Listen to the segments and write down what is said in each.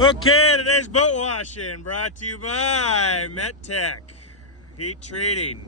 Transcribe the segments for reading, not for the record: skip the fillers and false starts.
Okay, today's boat washing brought to you by MetTech Heat Treating.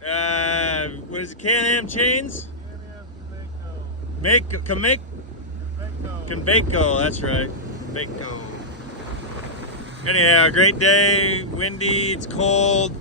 What is it? Can-Am chains? Conveco, that's right. Conveco. Anyhow, great day, windy, it's cold.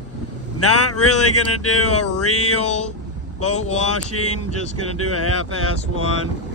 Not really gonna do a real boat washing, just gonna do a half-ass one.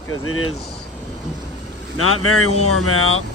Because it is not very warm out.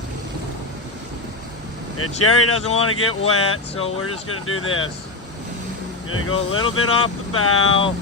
And Jerry doesn't want to get wet, so we're just gonna do this. Gonna go a little bit off the bow,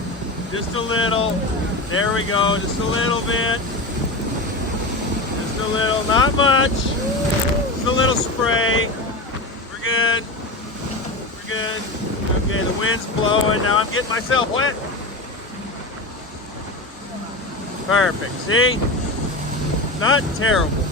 just a little. There we go, just a little bit. Just a little, not much. Just a little spray. We're good. We're good. Okay, the wind's blowing. Now I'm getting myself wet. Perfect, see? Not terrible.